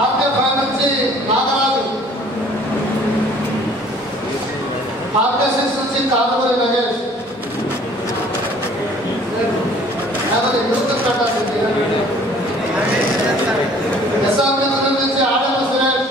RK నుంచి Nagaraju, RK నుంచి కాదుమరి Nagesh, SRP నుంచి ఆడమ సురేష్,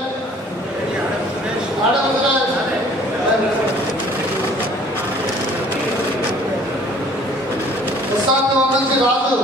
ఎస్ఆర్పి నుంచి రాజు,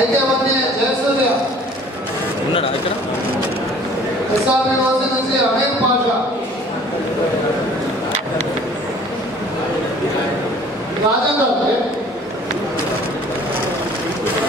ఐక్యవన్నీ జయసూర్య, ఎస్ఆర్పి నుంచి అమీర్ పాషా, రాజేందర్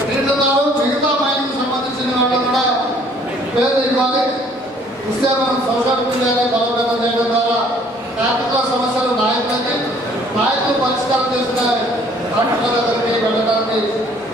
వీళ్ళున్నారు. మిగతా మైనింగ్ సంబంధించిన వాళ్ళు కూడా పేరు ఇవ్వాలి. ఇస్తే మనం సోషల్ మీడియాని బలోపేతం చేయడం ద్వారా ట్రాఫిక్ సమస్యలు నాయకులు పరిష్కారం చేసుకునే కాంట్రాక్టర్ల దగ్గరికి వెళ్ళడానికి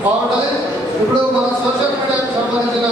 బాగుంటుంది. ఇప్పుడు మన సోషల్ మీడియాకు సంబంధించిన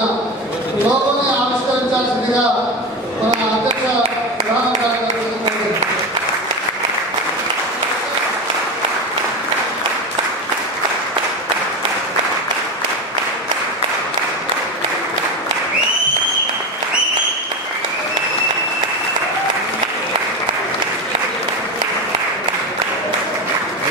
లోగోని ఆవిష్కరించాల్సిందిగా